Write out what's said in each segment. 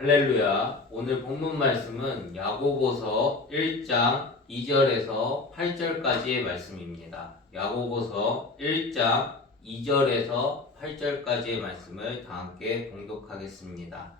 할렐루야. 오늘 본문 말씀은 야고보서 1장 2절에서 8절까지의 말씀입니다. 야고보서 1장 2절에서 8절까지의 말씀을 다 함께 봉독하겠습니다.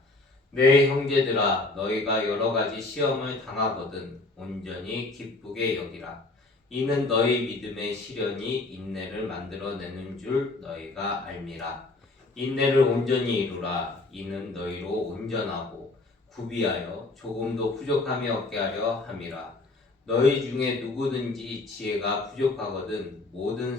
내 형제들아, 너희가 여러 가지 시험을 당하거든 온전히 기쁘게 여기라. 이는 너희 믿음의 시련이 인내를 만들어내는 줄 너희가 알미라. 인내를 온전히 이루라. 이는 너희로 온전하고 구비하여 조금도 부족함이 없게 하려 함이라. 너희 중에 누구든지 지혜가 부족하거든 모든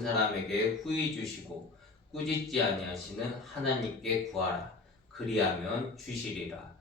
사람에게 후히 주시고 꾸짖지 아니하시는 하나님께 구하라. 그리하면 주시리라.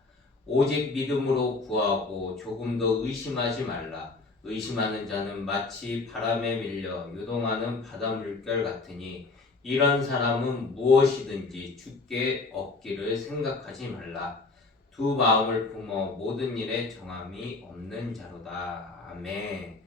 오직 믿음으로 구하고 조금도 의심하지 말라. 의심하는 자는 마치 바람에 밀려 요동하는 바다 물결 같으니 이런 사람은 무엇이든지 주께 얻기를 생각하지 말라. 두 마음을 품어 모든 일에 정함이 없는 자로다. 아멘.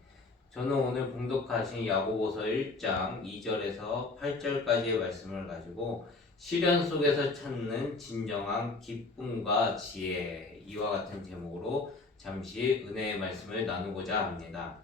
저는 오늘 봉독하신 야고보서 1장 2절에서 8절까지의 말씀을 가지고 시련 속에서 찾는 진정한 기쁨과 지혜, 이와 같은 제목으로 잠시 은혜의 말씀을 나누고자 합니다.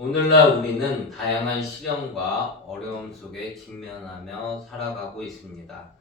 오늘날 우리는 다양한 시련과 어려움 속에 직면하며 살아가고 있습니다.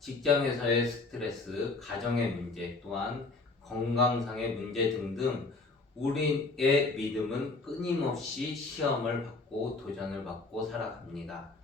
직장에서의 스트레스, 가정의 문제, 또한 건강상의 문제 등등 우리의 믿음은 끊임없이 시험을 받고 도전을 받고 살아갑니다.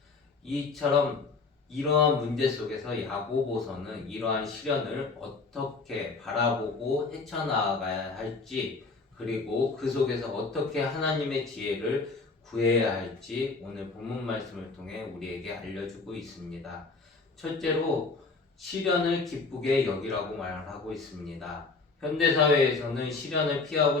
이처럼 이러한 문제 속에서 야고보서는 이러한 시련을 어떻게 바라보고 헤쳐나가야 할지, 그리고 그 속에서 어떻게 하나님의 지혜를 구해야 할지 오늘 본문 말씀을 통해 우리에게 알려주고 있습니다. 첫째로 시련을 기쁘게 여기라고 말하고 있습니다. 현대사회에서는 시련을 피하고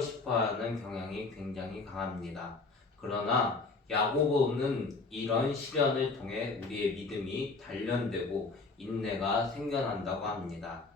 싶어하는 경향이 굉장히 강합니다. 그러나 야고보는 이런 시련을 통해 우리의 믿음이 단련되고 인내가 생겨난다고 합니다.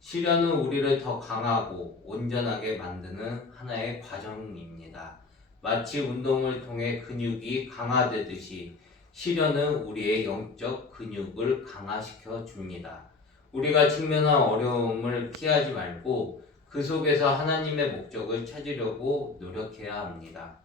시련은 우리를 더 강하고 온전하게 만드는 하나의 과정입니다. 마치 운동을 통해 근육이 강화되듯이 시련은 우리의 영적 근육을 강화시켜 줍니다. 우리가 직면한 어려움을 피하지 말고 그 속에서 하나님의 목적을 찾으려고 노력해야 합니다.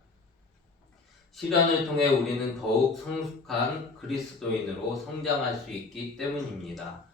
시련을 통해 우리는 더욱 성숙한 그리스도인으로 성장할 수 있기 때문입니다.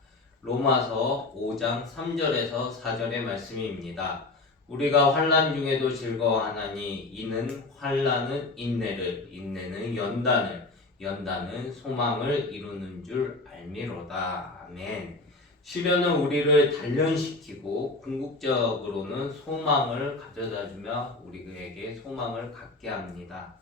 로마서 5장 3절에서 4절의 말씀입니다. 우리가 환난 중에도 즐거워하나니 이는 환난은 인내를, 인내는 연단을, 연단은 소망을 이루는 줄 알미로다. 아멘. 시련은 우리를 단련시키고 궁극적으로는 소망을 가져다주며 우리에게 소망을 갖게 합니다.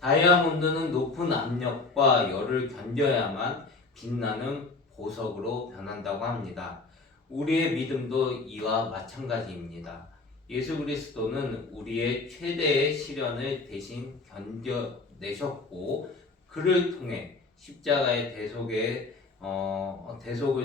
다이아몬드는 높은 압력과 열을 견뎌야만 빛나는 보석으로 변한다고 합니다. 우리의 믿음도 이와 마찬가지입니다. 예수 그리스도는 우리의 최대의 시련을 대신 견뎌내셨고 그를 통해 십자가의 대속을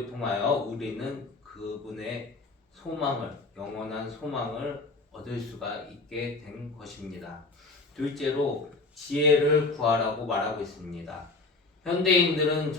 통하여 우리는 그분의 소망을, 영원한 소망을 얻을 수가 있게 된 것입니다. 둘째로 지혜를 구하라고 말하고 있습니다. 현대인들은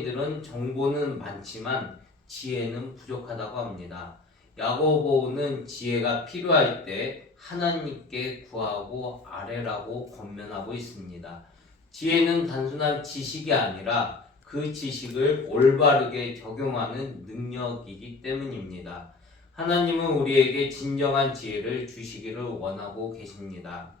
정보는 많지만 지혜는 부족하다고 합니다. 야고보는 지혜가 필요할 때 하나님께 구하고 아뢰라고 권면하고 있습니다. 지혜는 단순한 지식이 아니라 그 지식을 올바르게 적용하는 능력이기 때문입니다. 하나님은 우리에게 진정한 지혜를 주시기를 원하고 계십니다.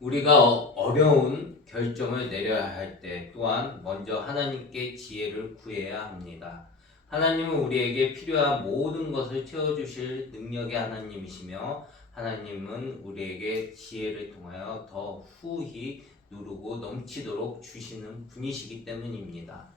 우리가 어려운 결정을 내려야 할 때 또한 먼저 하나님께 지혜를 구해야 합니다. 하나님은 우리에게 필요한 모든 것을 채워주실 능력의 하나님이시며 하나님은 우리에게 지혜를 통하여 더 후히 누르고 넘치도록 주시는 분이시기 때문입니다.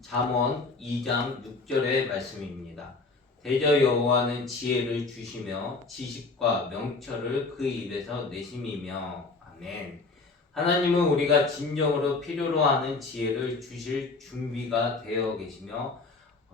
잠언 2장 6절의 말씀입니다. 대저 여호와는 지혜를 주시며 지식과 명철을 그 입에서 내심이며. 아멘. 하나님은 우리가 진정으로 필요로 하는 지혜를 주실 준비가 되어 계시며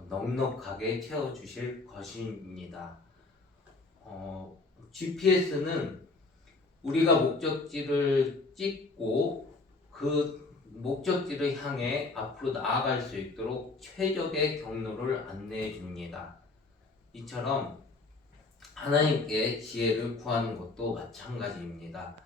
넉넉하게 채워주실 것입니다. GPS는 우리가 목적지를 찍고 그 목적지를 향해 앞으로 나아갈 수 있도록 최적의 경로를 안내해 줍니다. 이처럼 하나님께 지혜를 구하는 것도 마찬가지입니다.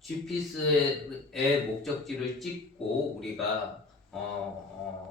GPS의 목적지를 찍고 우리가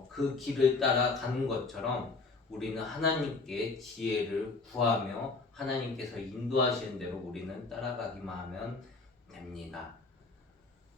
그 길을 따라 가는 것처럼 우리는 하나님께 지혜를 구하며 하나님께서 인도하시는 대로 우리는 따라가기만 하면 됩니다.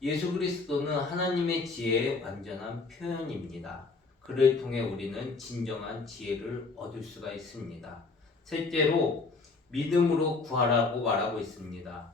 예수 그리스도는 하나님의 지혜의 완전한 표현입니다. 그를 통해 우리는 진정한 지혜를 얻을 수가 있습니다. 셋째로 믿음으로 구하라고 말하고 있습니다.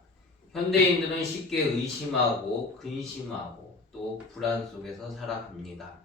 현대인들은 쉽게 의심하고 근심하고 또 불안 속에서 살아갑니다.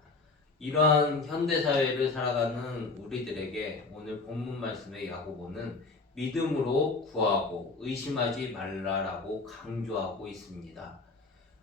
이러한 현대사회를 살아가는 우리들에게 오늘 본문 말씀의 야고보는 믿음으로 구하고 의심하지 말라라고 강조하고 있습니다.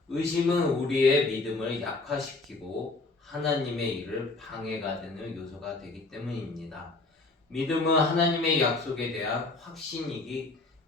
의심은 우리의 믿음을 약화시키고 하나님의 일을 방해가 되는 요소가 되기 때문입니다. 믿음은 하나님의 약속에 대한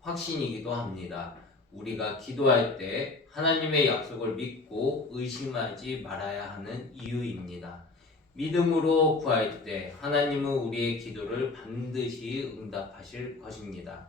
확신이기도 합니다. 우리가 기도할 때 하나님의 약속을 믿고 의심하지 말아야 하는 이유입니다. 믿음으로 구할 때 하나님은 우리의 기도를 반드시 응답하실 것입니다.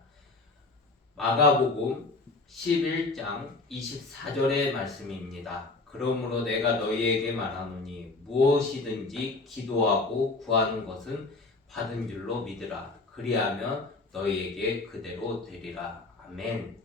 마가복음 11장 24절의 말씀입니다. 그러므로 내가 너희에게 말하노니 무엇이든지 기도하고 구하는 것은 받은 줄로 믿으라. 그리하면 너희에게 그대로 되리라. 아멘.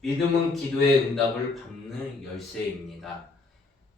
믿음은 기도의 응답을 받는 열쇠입니다.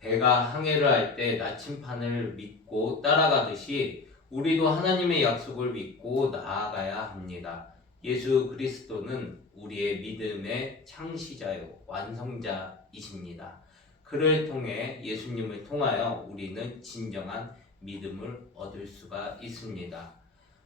배가 항해를 할 때 나침판을 믿고 따라가듯이 우리도 하나님의 약속을 믿고 나아가야 합니다. 예수 그리스도는 우리의 믿음의 창시자요 완성자이십니다. 그를 통해 예수님을 통하여 우리는 진정한 믿음을 얻을 수가 있습니다.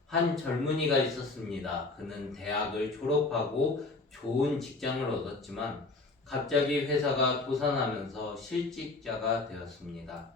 한 젊은이가 있었습니다. 그는 대학을 졸업하고 좋은 직장을 얻었지만 갑자기 회사가 도산하면서 실직자가 되었습니다.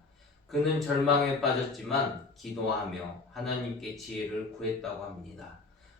그는 절망에 빠졌지만 기도하며 하나님께 지혜를 구했다고 합니다.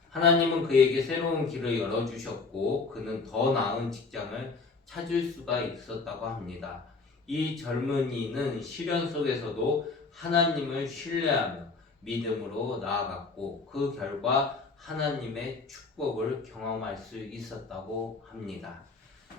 하나님은 그에게 새로운 길을 열어주셨고 그는 더 나은 직장을 찾을 수가 있었다고 합니다. 이 젊은이는 시련 속에서도 하나님을 신뢰하며 믿음으로 나아갔고 그 결과 하나님의 축복을 경험할 수 있었다고 합니다.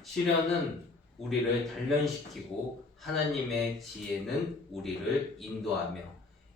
시련은 우리를 단련시키고 하나님의 지혜는 우리를 인도하며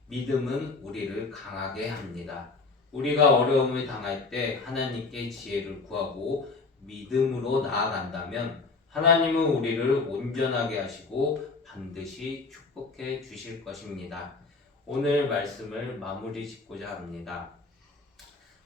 믿음은 우리를 강하게 합니다. 우리가 어려움을 당할 때 하나님께 지혜를 구하고 믿음으로 나아간다면 하나님은 우리를 온전하게 하시고 반드시 축복해 주실 것입니다. 오늘 말씀을 마무리 짓고자 합니다.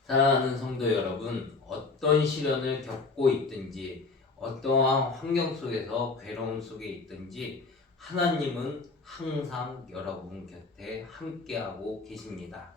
사랑하는 성도 여러분, 어떤 시련을 겪고 있든지 어떠한 환경 속에서 괴로움 속에 있든지 하나님은 항상 여러분 곁에 함께하고 계십니다.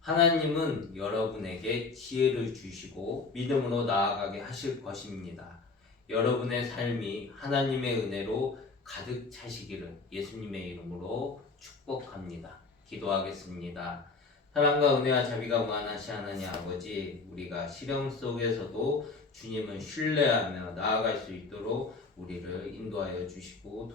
하나님은 여러분에게 지혜를 주시고 믿음으로 나아가게 하실 것입니다. 여러분의 삶이 하나님의 은혜로 가득 차시기를 예수님의 이름으로 축복합니다. 기도하겠습니다. 사랑과 은혜와 자비가 무한하신 하나님 아버지, 우리가 시련 속에서도 주님을 신뢰하며 나아갈 수 있도록 우리를 인도하여 주시고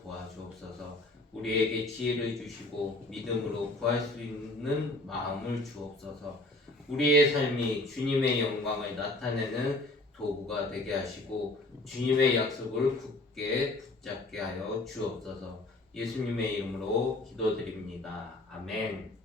도와주옵소서. 우리에게 지혜를 주시고 믿음으로 구할 수 있는 마음을 주옵소서. 우리의 삶이 주님의 영광을 나타내는 도구가 되게 하시고 주님의 약속을 굳게 붙잡게 하여 주옵소서. 예수님의 이름으로 기도드립니다. 아멘.